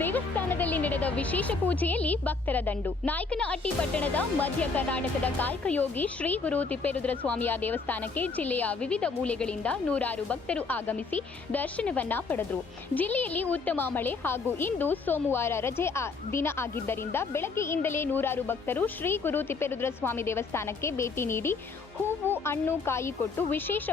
ದೇವಸ್ಥಾನದಲ್ಲಿ ನಡೆದ ವಿಶೇಷ ಪೂಜೆಯಲ್ಲಿ ಭಕ್ತರ ದಂಡು. ನಾಯಕನಹಟ್ಟಿ ಪಟ್ಟಣದ ಮಧ್ಯ ಕರ್ನಾಟಕದ ಕಾಯಕಯೋಗಿ ಶ್ರೀ ಗುರು ತಿಪ್ಪೇರುದ್ರಸ್ವಾಮಿಯ ದೇವಸ್ಥಾನಕ್ಕೆ ಜಿಲ್ಲೆಯ ವಿವಿಧ ಮೂಲೆಗಳಿಂದ ನೂರಾರು ಭಕ್ತರು ಆಗಮಿಸಿ ದರ್ಶನವನ್ನ ಪಡೆದರು. ಜಿಲ್ಲೆಯಲ್ಲಿ ಉತ್ತಮ ಮಳೆ ಹಾಗೂ ಇಂದು ಸೋಮವಾರ ರಜೆ ದಿನ ಆಗಿದ್ದರಿಂದ ಬೆಳಗ್ಗೆಯಿಂದಲೇ ನೂರಾರು ಭಕ್ತರು ಶ್ರೀ ಗುರು ತಿಪ್ಪೇರುದ್ರಸ್ವಾಮಿ ದೇವಸ್ಥಾನಕ್ಕೆ ಭೇಟಿ ನೀಡಿ ಹೂವು ಹಣ್ಣು ಕಾಯಿ ಕೊಟ್ಟು ವಿಶೇಷ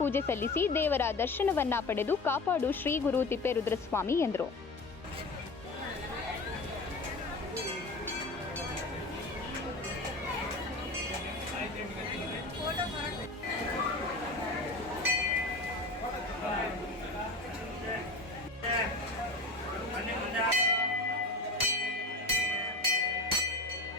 ಪೂಜೆ ಸಲ್ಲಿಸಿ ದೇವರ ದರ್ಶನವನ್ನ ಪಡೆದು ಕಾಪಾಡು ಶ್ರೀ ಗುರು ತಿಪ್ಪೇರುದ್ರಸ್ವಾಮಿ ಎಂದರು.